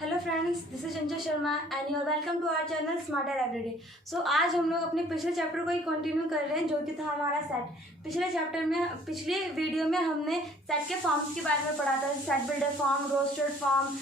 Hello friends, this is Anju Sharma and you are welcome to our channel smarter everyday. So आज हम लोग अपने पिछले चैप्टर को ही कंटिन्यू कर रहे हैं, जो कि था हमारा सेट। पिछले वीडियो में हमने सेट के फॉर्म्स के बारे में पढ़ा था, set builder form, roasted form,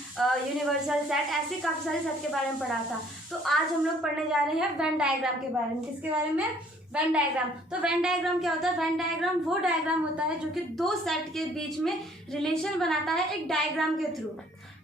universal set, ऐसे काफ़ी सारे सेट के बारे में पढ़ा था। तो आज हम लोग पढ़ने जा रहे हैं वेन डायग्राम के बारे में। किसके बारे में? Venn diagram. तो वेन डायग्राम क्या होता है? वेन डायग्राम वो डायग्राम होता है जो कि दो सेट के बीच में रिलेशन बनाता है एक डायग्राम के थ्रू।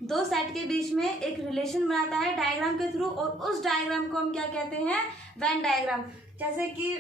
दो सेट के बीच में एक रिलेशन बनाता है डायग्राम के थ्रू, और उस डायग्राम को हम क्या कहते हैं? Venn diagram. जैसे कि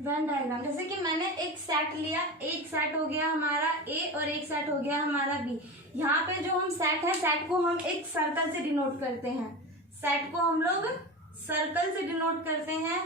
वेन डायग्राम, जैसे कि मैंने एक सेट लिया, एक सेट हो गया हमारा ए और एक सेट हो गया हमारा बी। यहाँ पे जो हम सेट है, सेट को हम एक सर्कल से डिनोट करते हैं। सेट को हम लोग सर्कल से डिनोट करते हैं,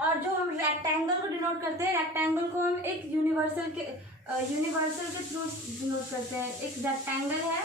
और जो हम रेक्टेंगल को डिनोट करते हैं, रेक्टेंगल को हम एक यूनिवर्सल के थ्रू डिनोट करते हैं। एक रेक्टेंगल है,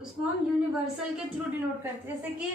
उसको हम यूनिवर्सल के थ्रू डिनोट करते हैं। जैसे कि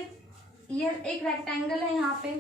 ये एक रेक्टेंगल है, यहाँ पे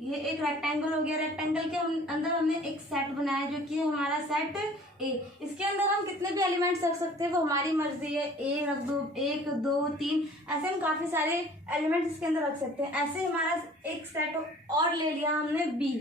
ये एक रेक्टेंगल हो गया। रेक्टेंगल के अंदर हमने एक सेट बनाया जो कि हमारा सेट ए। इसके अंदर हम कितने भी एलिमेंट्स रख सकते हैं, वो हमारी मर्जी है। ए रख दो, 1 2 3, ऐसे हम काफी सारे एलिमेंट्स इसके अंदर रख सकते हैं। ऐसे हमारा एक सेट और ले लिया हमने बी,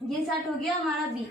ये सेट हो गया हमारा बी।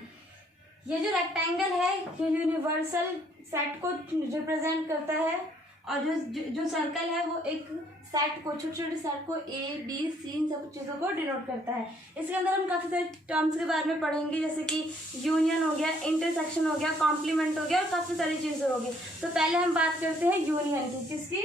ये जो रेक्टेंगल है ये यूनिवर्सल सेट को रिप्रेजेंट करता है, और जो सर्कल है वो एक सेट को, छोटे छोटे सेट को ए बी सी, इन सब चीज़ों को डिनोट करता है। इसके अंदर हम काफ़ी सारे टर्म्स के बारे में पढ़ेंगे, जैसे कि यूनियन हो गया, इंटरसेक्शन हो गया, कॉम्प्लीमेंट हो गया, और काफ़ी सारी चीज़ें हो गई। तो पहले हम बात करते हैं यूनियन की। किसकी?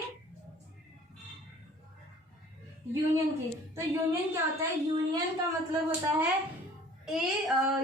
यूनियन की। तो यूनियन क्या होता है? यूनियन का मतलब होता है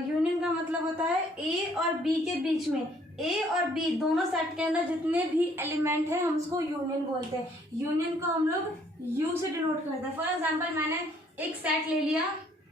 यूनियन का मतलब होता है ए और बी के बीच में, ए और बी दोनों सेट के अंदर जितने भी एलिमेंट हैं हम उसको यूनियन बोलते हैं। यूनियन को हम लोग यू से डिनोट करते हैं। फॉर एग्जांपल, मैंने एक सेट ले लिया,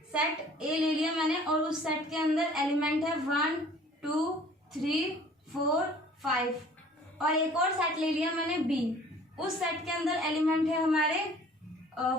सेट ए ले लिया मैंने, और उस सेट के अंदर एलिमेंट है 1 2 3 4 5, और एक और सेट ले लिया मैंने बी। उस सेट के अंदर एलिमेंट है हमारे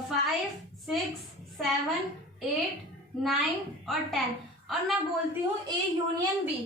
5 6 7 8 9 और 10, और मैं बोलती हूँ A union B,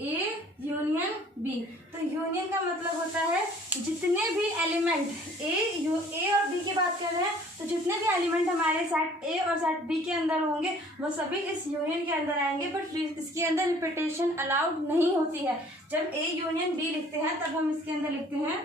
A union B. तो यूनियन का मतलब होता है जितने भी एलिमेंट ए और बी की बात कर रहे हैं, तो जितने भी एलिमेंट हमारे सेट ए और सेट बी के अंदर होंगे वो सभी इस यूनियन के अंदर आएंगे। बट इसके अंदर रिपीटेशन अलाउड नहीं होती है। जब ए यूनियन बी लिखते हैं तब हम इसके अंदर लिखते हैं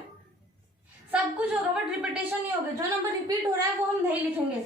सब कुछ होगा बट रिपीटेशन नहीं होगा। जो नंबर रिपीट हो रहा है वो हम नहीं लिखेंगे।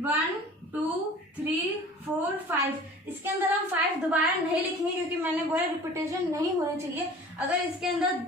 1 2 3 4 5, इसके अंदर हम 5 दोबारा नहीं लिखेंगे, क्योंकि मैंने बोला रिपीटेशन नहीं होनी चाहिए। अगर इसके अंदर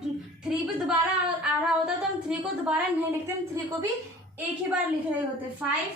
3 भी दोबारा आ रहा होता तो हम 3 को दोबारा नहीं लिखते, हम 3 को भी एक ही बार लिख रहे होते। 5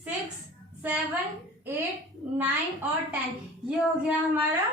6 7 8 9 और 10, ये हो गया हमारा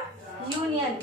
यूनियन,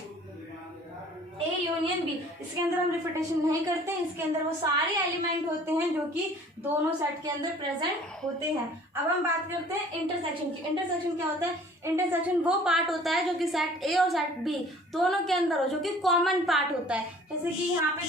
ए यूनियन बी। इसके अंदर हम रिपीटेशन नहीं करते, इसके अंदर वो सारे एलिमेंट होते हैं जो कि दोनों सेट के अंदर प्रेजेंट होते हैं। अब हम बात करते हैं इंटरसेक्शन की। इंटरसेक्शन क्या होता है? इंटरसेक्शन वो पार्ट होता है जो कि सेट ए और सेट बी दोनों के अंदर हो, जो कि कॉमन पार्ट होता है। जैसे कि यहाँ पे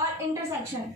और इंटरसेक्शन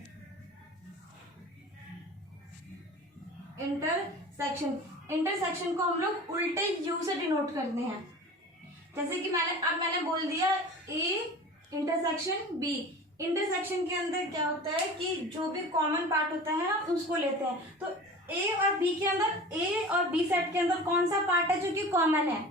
इंटरसेक्शन को हम लोग उल्टे यू से डिनोट करते हैं। जैसे कि मैंने बोल दिया ए इंटरसेक्शन बी। इंटरसेक्शन के अंदर क्या होता है कि जो भी कॉमन पार्ट होता है हम उसको लेते हैं। तो ए और बी के अंदर, ए और बी सेट के अंदर कौन सा पार्ट है जो कि कॉमन है?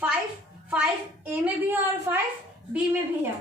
5 ए में भी है और 5 बी में भी है,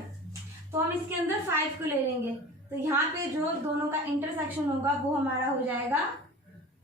तो हम इसके अंदर 5 को ले लेंगे। तो यहाँ पे जो दोनों का इंटरसेक्शन होगा वो हमारा हो जाएगा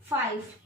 5।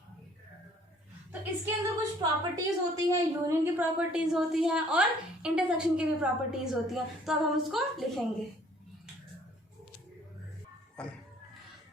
तो इसके अंदर कुछ प्रॉपर्टीज होती हैं, यूनियन की प्रॉपर्टीज होती हैं और इंटरसेक्शन की भी प्रॉपर्टीज होती हैं। तो अब हम उसको लिखेंगे।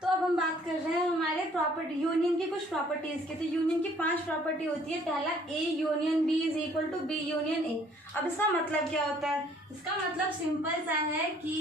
तो अब हम बात कर रहे हैं हमारे प्रॉपर्टी यूनियन की कुछ प्रॉपर्टीज की। तो यूनियन की 5 प्रॉपर्टी होती है। पहला, A union B is equal to B union A. अब इसका मतलब क्या होता है? इसका मतलब सिंपल सा है कि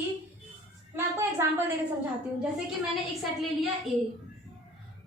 मैं आपको एग्जांपल देकर समझाती हूँ। जैसे कि मैंने एक सेट ले लिया ए,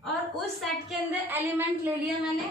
और उस सेट के अंदर एलिमेंट ले लिया मैंने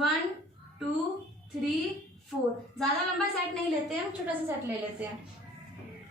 1 2 3 4। ज़्यादा लंबा सेट नहीं लेते हैं, छोटा सा सेट ले लेते हैं।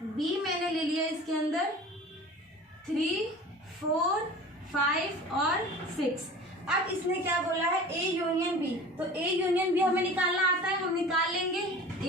बी मैंने ले लिया इसके अंदर 3, 4, 5 और 6। अब इसने क्या बोला है, ए यूनियन बी, तो ए यूनियन बी हमें निकालना आता है, हम निकाल लेंगे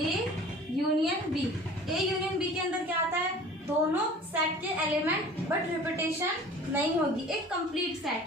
A union B. A union B के अंदर क्या आता है, दोनों सेट के एलिमेंट बट रिपीटेशन नहीं होगी, एक कंप्लीट सेट,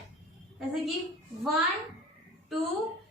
जैसे कि 1, 2।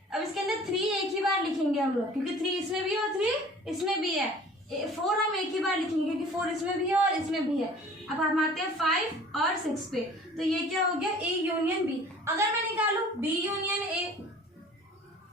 अब इसके अंदर 3 एक ही बार लिखेंगे हम लोग, क्योंकि 3 इसमें भी है और 3 इसमें भी है। 4 हम एक ही बार लिखेंगे क्योंकि 4 इसमें भी है और इसमें भी है। अब हम आते हैं 5 और 6 पे, तो ये क्या हो गया, ए यूनियन बी। अगर मैं निकालू B union A,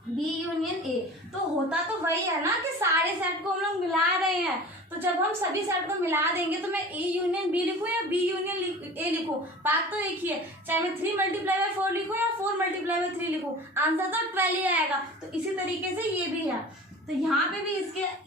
B union A, तो होता तो वही है ना कि सारे सेट को हम लोग मिला रहे हैं। तो जब हम सभी सेट को मिला देंगे तो मैं ए यूनियन बी लिखूं या बी यूनियन ए लिखूं, बात तो एक ही है। चाहे मैं 3 × 4 लिखूं या 4 × 3 लिखूं, आंसर तो 12 ही आएगा। तो इसी तरीके से ये भी है, तो यहाँ पे भी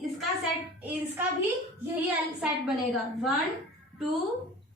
इसका सेट, इसका भी यही सेट बनेगा 1, 2,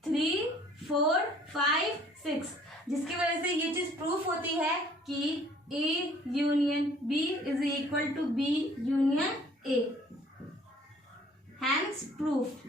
3, 4, 5, 6, जिसकी वजह से ये चीज प्रूफ होती है कि A union B is equal to B union A, hence proof.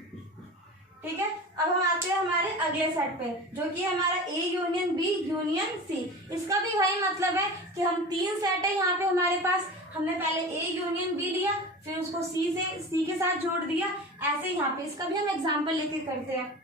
ठीक है, अब हम आते हैं हमारे अगले सेट पे, जो कि हमारा A union B union C. इसका भी वही मतलब है कि हम 3 सेट है यहाँ पे हमारे पास, हमने पहले ए यूनियन बी लिया, फिर उसको सी के साथ जोड़ दिया। ऐसे यहाँ पे इसका भी हम एग्जाम्पल लेके करते हैं।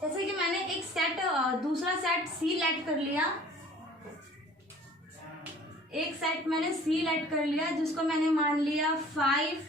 जैसे कि मैंने एक सेट, दूसरा सेट सी लेट कर लिया, एक सेट मैंने सी लेट कर लिया जिसको मैंने मान लिया 5,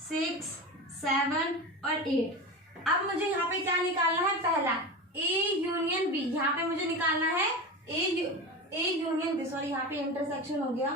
6, 7 और 8। अब मुझे यहाँ पे क्या निकालना है, पहला ए यूनियन बी, यहाँ पे मुझे निकालना है ए यूनियन बी, सॉरी यहाँ पे इंटरसेक्शन हो गया,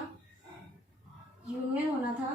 यूनियन होना था,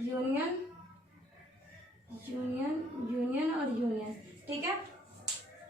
यूनियन यूनियन यूनियन और यूनियन। ठीक है,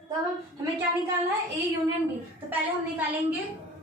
तो अब हमें क्या निकालना है, ए यूनियन बी। तो पहले हम निकालेंगे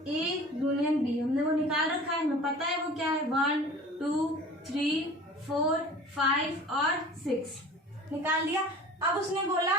ए यूनियन बी, हमने वो निकाल रखा है, हमें पता है वो क्या है, 1, 2, 3, 4, 5 और 6 निकाल दिया। अब उसने बोला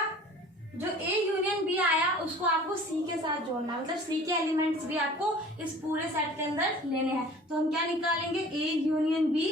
जो ए यूनियन बी आया उसको आपको सी के साथ जोड़ना, मतलब सी के एलिमेंट्स भी आपको इस पूरे सेट के अंदर लेने हैं। तो हम क्या निकालेंगे, ए यूनियन बी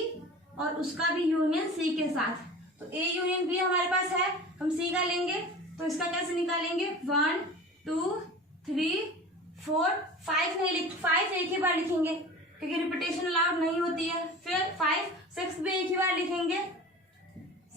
और उसका भी यूनियन सी के साथ। तो ए यूनियन बी हमारे पास है, हम सी का लेंगे, तो इसका कैसे निकालेंगे, 1, 2, 3, 4, 5 नहीं लिख, 5 एक ही बार लिखेंगे क्योंकि रिपीटेशन अलाउड नहीं होती है। फिर 5, 6 भी एक ही बार लिखेंगे,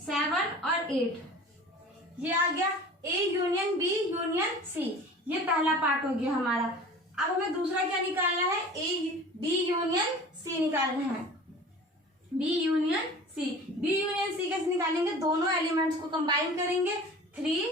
7 और 8, ये आ गया A union B union C. ये पहला पार्ट हो गया हमारा। अब हमें दूसरा क्या निकालना है, ए बी यूनियन सी निकालना है, B union C. B union C कैसे निकालेंगे, दोनों एलिमेंट्स को कंबाइन करेंगे, 3,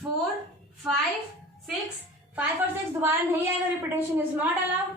4, 5, 6, 5 और 6 दोबारा नहीं आएगा, रिपीटेशन इज नॉट अलाउड,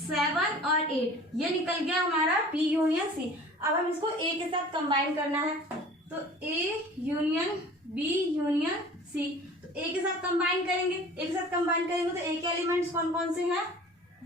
7 और 8, ये निकल गया हमारा बी यूनियन सी। अब हम इसको ए के साथ कंबाइन करना है, तो A union B union C, तो ए के साथ कंबाइन करेंगे, ए के साथ कंबाइन करेंगे तो ए के एलिमेंट्स कौन कौन से हैं,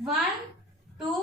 1, 2,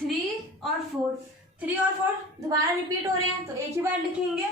3 और 4, 3 और 4 दोबारा रिपीट हो रहे हैं तो एक ही बार लिखेंगे,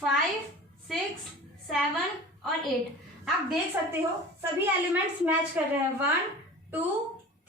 5, 6, 7 और 8। आप देख सकते हो सभी एलिमेंट्स मैच कर रहे हैं, 1, 2,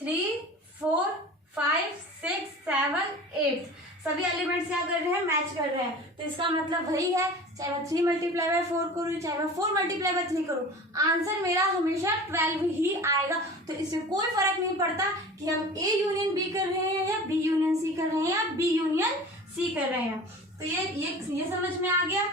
3, 4, 5, 6, 7, 8 सभी एलिमेंट्स क्या कर रहे हैं, मैच कर रहे हैं। तो इसका मतलब वही है, चाहे मैं 3 × 4 करूँ, चाहे मैं 4 × 3 करूँ, आंसर मेरा हमेशा 12 ही आएगा। तो इसमें कोई फर्क नहीं पड़ता कि हम ए यूनियन बी कर रहे हैं या बी यूनियन सी कर रहे हैं या बी यूनियन सी कर रहे हैं। तो ये समझ में आ गया,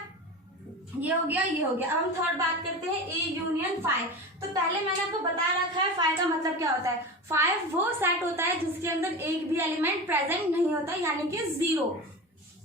ये हो गया, ये हो गया। अब हम थर्ड बात करते हैं, ए यूनियन 5। तो पहले मैंने आपको बता रखा है 5 का मतलब क्या होता है। 5 वो सेट होता है जिसके अंदर एक भी एलिमेंट प्रेजेंट नहीं होता, यानी कि 0।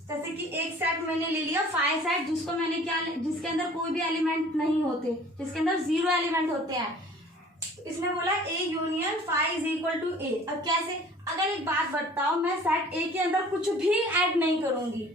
जैसे कि एक सेट मैंने ले लिया 5 सेट, जिसको मैंने जिसके अंदर कोई भी एलिमेंट नहीं होते, जिसके अंदर 0 एलिमेंट होते हैं। इसने बोला A union 5 is equal to A. अब कैसे, अगर एक बात बताओ, मैं सेट ए के अंदर कुछ भी ऐड नहीं करूंगी,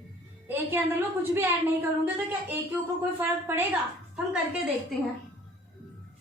ए के अंदर मैं कुछ भी ऐड नहीं करूंगी, तो क्या ए के ऊपर कोई फर्क पड़ेगा? हम करके देखते हैं।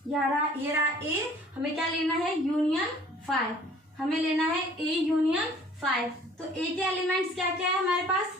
ये रहा ए, हमें क्या लेना है, यूनियन 5, हमें लेना है ए यूनियन 5। तो ए के एलिमेंट्स क्या क्या है हमारे पास,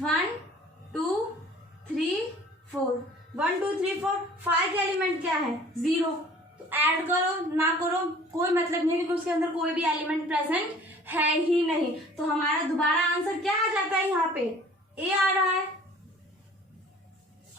1, 2, 3, 4, 1, 2, 3, 4, 5 के एलिमेंट क्या है, 0। तो ऐड करो ना करो कोई मतलब नहीं, क्योंकि उसके अंदर कोई भी एलिमेंट प्रेजेंट है ही नहीं। तो हमारा दोबारा आंसर क्या आ जाता है यहाँ पे, ए आ रहा है,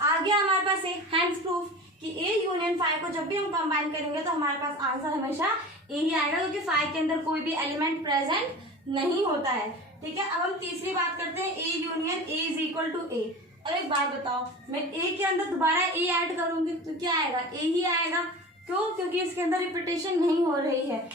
आ गया हमारे पास ए, हैंड्स प्रूफ कि ए यूनियन फाइव को जब भी हम कंबाइन करेंगे तो हमारे पास आंसर हमेशा ए ही आएगा, क्योंकि फाइव के अंदर कोई भी एलिमेंट प्रेजेंट नहीं होता है। ठीक है, अब हम तीसरी बात करते हैं, A union A is equal to A. अब एक बात बताओ, मैं ए के अंदर दोबारा ए ऐड करूंगी तो क्या आएगा, ए ही आएगा। क्यों? क्योंकि इसके अंदर रिपीटेशन नहीं हो रही है।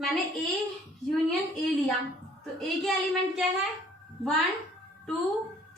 मैंने ए यूनियन ए लिया तो ए के एलिमेंट क्या है, 1 2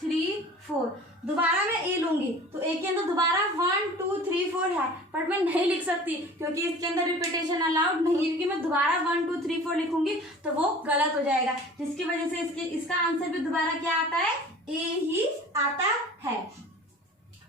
3 4। दोबारा मैं ए लूंगी तो ए के अंदर दोबारा 1 2 3 4 है, बट मैं नहीं लिख सकती क्योंकि इसके अंदर रिपीटेशन अलाउड नहीं है, क्योंकि मैं दोबारा 1 2 3 4 लिखूंगी तो वो गलत हो जाएगा, जिसकी वजह से इसका आंसर भी दोबारा क्या आता है, ए ही आता है।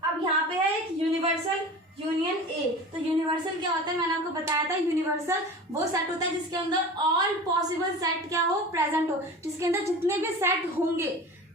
अब यहाँ पे है एक यूनिवर्सल यूनियन ए। तो यूनिवर्सल क्या होता है, मैंने आपको बताया था, यूनिवर्सल वो सेट होता है जिसके अंदर ऑल पॉसिबल सेट क्या हो, प्रेजेंट हो, जिसके अंदर जितने भी सेट होंगे,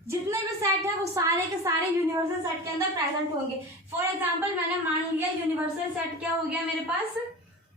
जितने भी सेट है वो सारे के सारे यूनिवर्सल सेट के अंदर प्रेजेंट होंगे। फॉर एग्जांपल मैंने मान लिया यूनिवर्सल सेट क्या हो गया मेरे पास,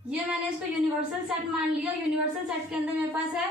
ये मैंने इसको यूनिवर्सल सेट मान लिया। यूनिवर्सल सेट के अंदर मेरे पास है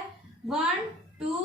1 2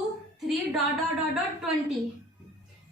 3 डॉट डॉट डॉट डॉट 20,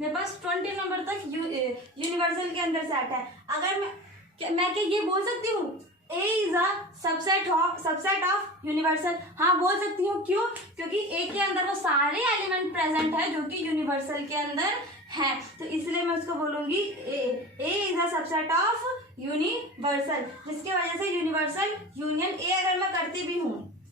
मेरे पास 20 नंबर तक यूनिवर्सल के अंदर सेट है। अगर मैं क्या ये बोल सकती हूँ A is a subset of universal, हाँ बोल सकती हूँ। क्यों? क्योंकि ए के अंदर वो सारे एलिमेंट प्रेजेंट है जो कि यूनिवर्सल के अंदर है, तो इसलिए मैं उसको बोलूंगी A is a subset of universal, जिसकी वजह से यूनिवर्सल यूनियन ए अगर मैं करती भी हूँ,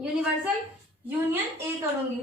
यूनिवर्सल यूनियन ए करूंगी,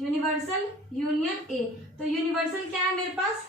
यूनिवर्सल यूनियन ए, तो यूनिवर्सल क्या है मेरे पास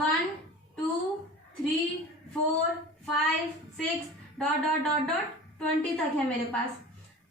1 2 3 4 5 6 डॉट डॉट डॉट डॉट 20 तक है मेरे पास।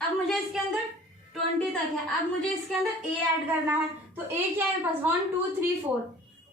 अब मुझे इसके अंदर 20 तक है, अब मुझे इसके अंदर ए ऐड करना है, तो ए क्या है मेरे पास 1 2 3 4,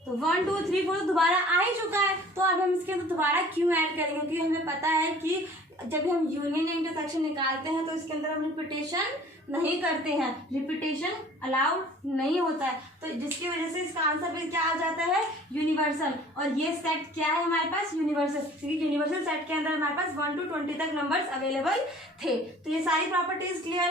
तो 1 2 3 4 दोबारा आ ही चुका है, तो अब हम इसके अंदर दोबारा क्यों ऐड करेंगे, क्योंकि हमें पता है कि जब हम यूनियन इंटरसेक्शन निकालते हैं तो इसके अंदर हम रिपीटेशन नहीं करते हैं, रिपीटेशन अलाउड नहीं होता है, तो जिसकी वजह से इसका आंसर भी क्या आ जाता है, यूनिवर्सल। और ये सेट क्या है हमारे पास, यूनिवर्सल, क्योंकि यूनिवर्सल सेट के अंदर हमारे पास 1 to 20 तक नंबर्स अवेलेबल थे। तो ये सारी प्रॉपर्टीज क्लियर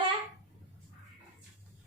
है।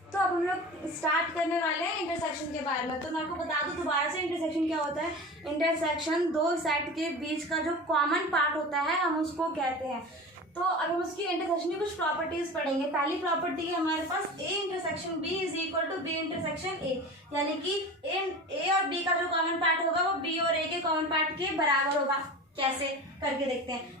तो अब हम लोग स्टार्ट करने वाले हैं इंटरसेक्शन के बारे में। तो मैं आपको बता दूं दोबारा से, इंटरसेक्शन क्या होता है। इंटरसेक्शन दो सेट के बीच का जो कॉमन पार्ट होता है हम उसको कहते हैं। तो अब हम उसकी इंटरसेक्शन की कुछ प्रॉपर्टीज पढ़ेंगे। पहली प्रॉपर्टी है हमारे पास A intersection B is equal to B intersection A, यानी कि ए और बी का जो कॉमन पार्ट होगा वो बी और ए के कॉमन पार्ट के बराबर होगा। कैसे करके देखते हैं।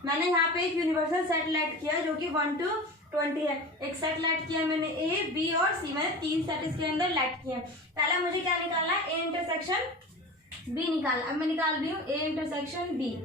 मैंने यहाँ पे एक यूनिवर्सल सेट लेट किया जो कि 1 to 20 है। एक सेट लेट किया मैंने ए बी और सी, मैंने 3 सेट इसके अंदर लेट किए। पहले मुझे क्या निकालना है, ए इंटरसेक्शन बी निकालना। अब मैं निकाल रही हूँ A intersection B.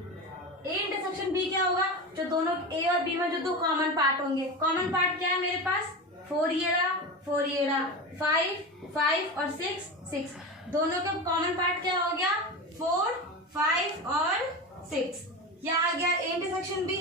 A intersection B क्या होगा, जो दोनों ए और बी में जो दो कॉमन पार्ट होंगे। कॉमन पार्ट क्या है मेरे पास, 4 ये रहा 4 ये रहा, 5 5 और 6 6। दोनों का कॉमन पार्ट क्या हो गया, 4 5 और 6। यह आ गया ए इंटरसेक्शन बी।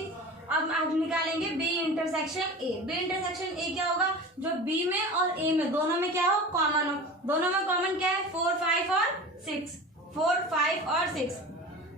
अब आप निकालेंगे B intersection A. B intersection A क्या होगा, जो बी में और ए में दोनों में क्या हो, कॉमन हो। दोनों में कॉमन क्या है, 4 5 और 6, 4 5 और 6।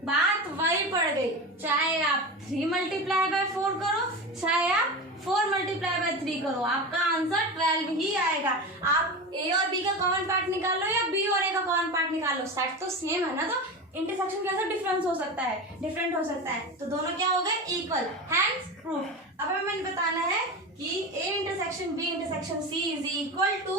बात वही पड़ गई, चाहे आप 3 मल्टीप्लाई बाय 4 करो, चाहे आप 4 मल्टीप्लाई बाय 3 करो, आपका आंसर 12 ही आएगा। आप ए और बी का कॉमन पार्ट निकाल लो या बी और ए का कॉमन पार्ट निकाल लो, सेट तो सेम है ना, तो इंटरसेक्शन कैसे डिफरेंस हो सकता है, डिफरेंट हो सकता है। तो दोनों क्या हो गए, इक्वल, हैंस प्रूफ। अब हमें बताना है कि A intersection B intersection C is equal to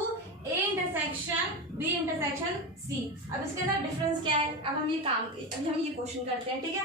A intersection B intersection C. अब इसके अंदर डिफरेंस क्या है, अब हम ये अभी हम ये क्वेश्चन करते हैं, ठीक है।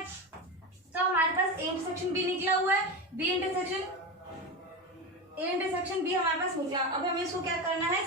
तो हमारे पास ए इंटरसेक्शन बी निकला हुआ है, B intersection A intersection B हमारे पास निकला। अब हमें इसको क्या करना है,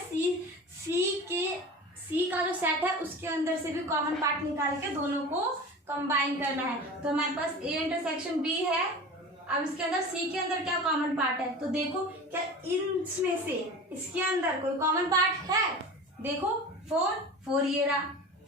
सी का जो सेट है उसके अंदर से भी कॉमन पार्ट निकाल के दोनों को कंबाइन करना है। तो हमारे पास ए इंटरसेक्शन बी है, अब इसके अंदर सी के अंदर क्या कॉमन पार्ट है, तो देखो क्या इनमें से इसके अंदर कोई कॉमन पार्ट है, देखो 4 ये रहा,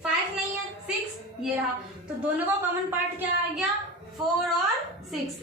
5 नहीं है 6 ये रहा, तो दोनों का कॉमन पार्ट क्या आ गया, 4 और 6।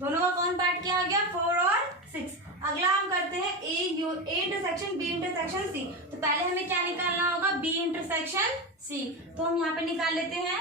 दोनों का कॉमन पार्ट क्या आ गया, 4 और 6। अगला हम करते हैं A intersection B intersection C. तो पहले हमें क्या निकालना होगा, बी इंटरसेक्शन सी। तो हम यहाँ पे निकाल लेते हैं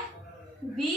बी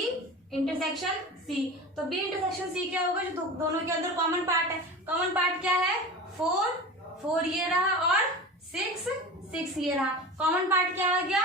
इंटरसेक्शन सी। तो बी इंटरसेक्शन सी क्या होगा, जो दोनों के अंदर कॉमन पार्ट है। कॉमन पार्ट क्या है, 4 ये रहा और 6 ये रहा। कॉमन पार्ट क्या आ गया,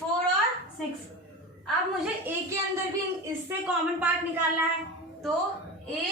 4 और 6। अब मुझे ए के अंदर भी इससे कॉमन पार्ट निकालना है, तो A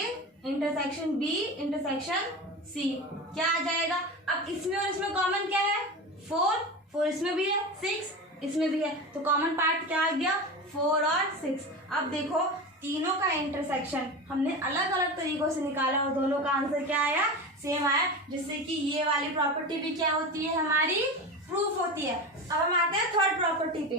intersection B intersection C क्या आ जाएगा। अब इसमें और इसमें कॉमन क्या है, 4 इसमें भी है, 6 इसमें भी है, तो कॉमन पार्ट क्या आ गया, 4 और 6। अब देखो तीनों का इंटरसेक्शन हमने अलग अलग तरीकों से निकाला और दोनों का आंसर क्या आया, सेम आया, जिससे कि ये वाली प्रॉपर्टी भी क्या होती है, हमारी प्रूफ होती है। अब हम आते हैं थर्ड प्रॉपर्टी पे।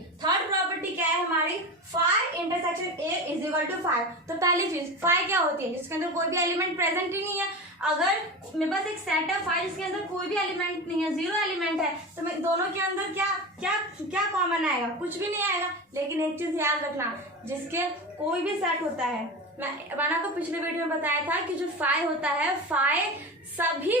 थर्ड प्रॉपर्टी क्या है हमारी, five intersection A is equal to 5। तो पहली चीज फाइव क्या होती है, जिसके अंदर कोई भी एलिमेंट प्रेजेंट ही नहीं है। अगर मेरे पास एक सेट है 5 जिसके अंदर कोई भी एलिमेंट नहीं है, 0 एलिमेंट है, तो मैं दोनों के अंदर क्या क्या क्या कॉमन आएगा, कुछ भी नहीं आएगा। लेकिन एक चीज याद रखना, जिसके कोई भी सेट होता है, मैंने तो पिछले वीडियो में बताया था कि जो 5 होता है, 5 सभी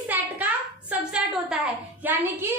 सेट का सबसेट होता है, यानी कि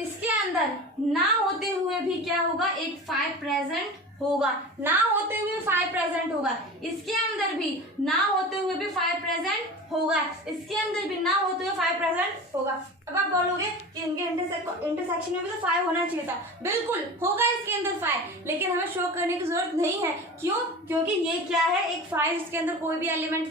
इसके अंदर ना होते हुए भी क्या होगा, एक 5 प्रेजेंट होगा, ना होते हुए 5 प्रेजेंट होगा, इसके अंदर भी ना होते हुए भी 5 प्रेजेंट होगा, इसके अंदर भी ना होते हुए 5 प्रेजेंट होगा। अब आप बोलोगे कि इनके इंटरसेक्शन में भी तो 5 होना चाहिए था, बिल्कुल होगा इसके अंदर 5, लेकिन हमें शो करने की जरूरत नहीं है। क्यों, क्योंकि ये क्या है, एक 5 इसके अंदर कोई भी एलिमेंट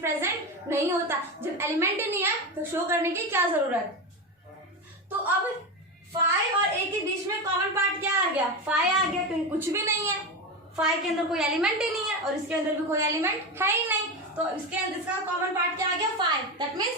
प्रेजेंट नहीं होता। जब एलिमेंट ही नहीं है तो शो करने की क्या जरूरत। तो अब 5 और ए के बीच में कॉमन पार्ट क्या आ गया, 5 आ गया, क्योंकि कुछ भी नहीं है, 5 के अंदर कोई एलिमेंट ही नहीं है और इसके अंदर भी कोई एलिमेंट है ही नहीं, तो इसके अंदर इसका कॉमन पार्ट क्या आ गया, 5, दैट मीन्स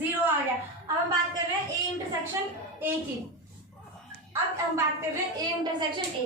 0 आ गया। अब हम बात कर रहे हैं ए इंटरसेक्शन ए की। अब हम बात कर रहे हैं A intersection A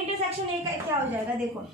intersection A का क्या हो जाएगा, देखो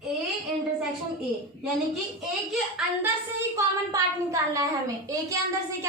ए इंटरसेक्शन ए, यानी कि ए के अंदर से ही कॉमन पार्ट निकालना है हमें। ए के अंदर से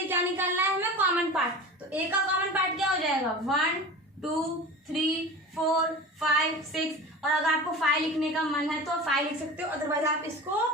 क्या निकालना है हमें, कॉमन पार्ट। तो ए का कॉमन पार्ट क्या हो जाएगा, 1 2 3 4 5 6। और अगर आपको 5 लिखने का मन है तो 5 लिख सकते हो, अदरवाइज आप इसको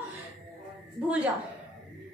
भूल जाओ,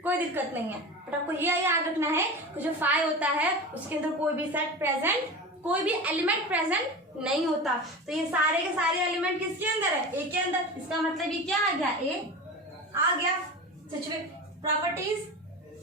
कोई दिक्कत नहीं है। बट आपको यह याद रखना है कि जो 5 होता है उसके अंदर कोई भी सेट प्रेजेंट, कोई भी एलिमेंट प्रेजेंट नहीं होता। तो ये सारे के सारे एलिमेंट किसके अंदर है, ए के अंदर। इसका मतलब ये क्या आ गया, ए आ गया। प्रॉपर्टीज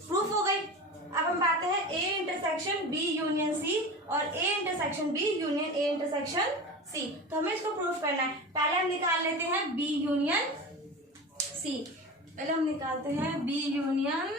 प्रूफ हो गई। अब हम बात हैं A intersection B union C और A intersection B union A intersection C. तो हमें इसको प्रूफ करना है। पहले हम निकाल लेते हैं बी यूनियन सी। पहले हम निकालते हैं बी यूनियन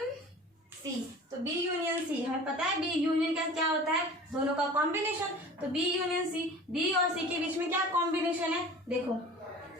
सी। तो बी यूनियन सी हमें पता है, बी यूनियन का क्या होता है, दोनों का कॉम्बिनेशन। तो बी यूनियन सी, बी और सी के बीच में क्या कॉम्बिनेशन है, देखो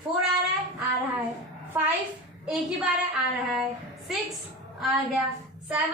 4 आ रहा है 5 एक ही बार है, आ रहा है 6 आ गया, 7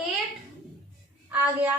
8 आ गया,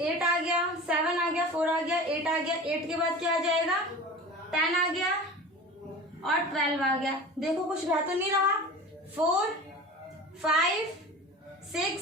8 आ गया, 7 आ गया, 4 आ गया, 8 आ गया, 8 के बाद क्या आ जाएगा, 10 आ गया और 12 आ गया। देखो कुछ रह तो नहीं रहा, 4 5 6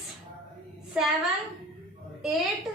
7 8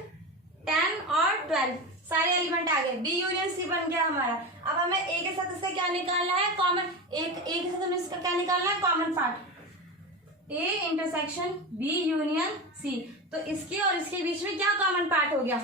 10 और 12 सारे एलिमेंट आ गए। बी यूनियन सी बन गया हमारा। अब हमें ए के साथ इसका क्या निकालना है, कॉमन। ए के साथ हमें इसका क्या निकालना है, common part. A intersection B union C. तो इसके और इसके बीच में क्या कॉमन पार्ट हो गया,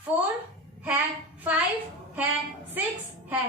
4 है, 5 है, 6 है।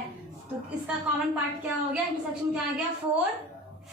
तो इसका कॉमन पार्ट क्या हो गया, इंटरसेक्शन क्या आ गया, 4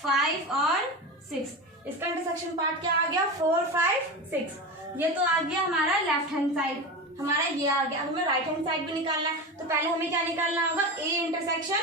5 और 6। इसका इंटरसेक्शन पार्ट क्या आ गया, 4 5 6। ये तो आ गया हमारा लेफ्ट हैंड साइड, हमारा ये आ गया। हमें राइट हैंड साइड भी निकालना है। तो पहले हमें क्या निकालना होगा, A intersection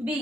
B.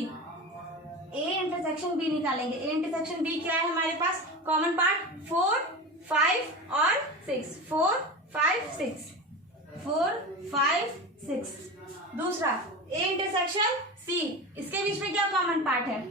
A intersection B निकालेंगे। ए इंटरसेक्शन बी क्या है हमारे पास, कॉमन पार्ट 4 5 और 6, 4 5 6, 4 5 6। दूसरा ए इंटरसेक्शन सी, इसके बीच में क्या कॉमन पार्ट है,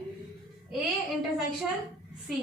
ए इंटरसेक्शन सी।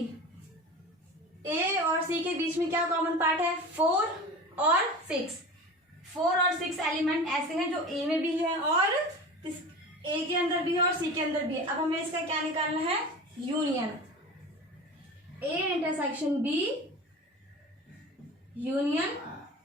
ए और सी के बीच में क्या कॉमन पार्ट है, 4 और 6। 4 और 6 एलिमेंट ऐसे हैं जो ए में भी है और ए के अंदर भी है और सी के अंदर भी है। अब हमें इसका क्या निकालना है, union. A intersection B union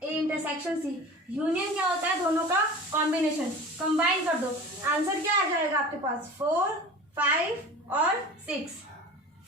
A intersection C. Union क्या होता है, दोनों का कॉम्बिनेशन। कंबाइन कर दो, आंसर क्या आ जाएगा आपके पास, 4 5 और 6,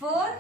4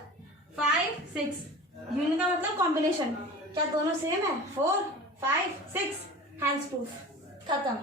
5 6। यूनियन का मतलब कॉम्बिनेशन। क्या दोनों सेम है, 4 5 6, हैंड्स प्रूफ, खत्म।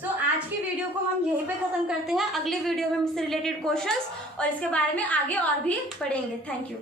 सो आज की वीडियो को हम यहीं पे खत्म करते हैं। अगले वीडियो में इससे रिलेटेड क्वेश्चंस और इसके बारे में आगे और भी पढ़ेंगे। Thank you.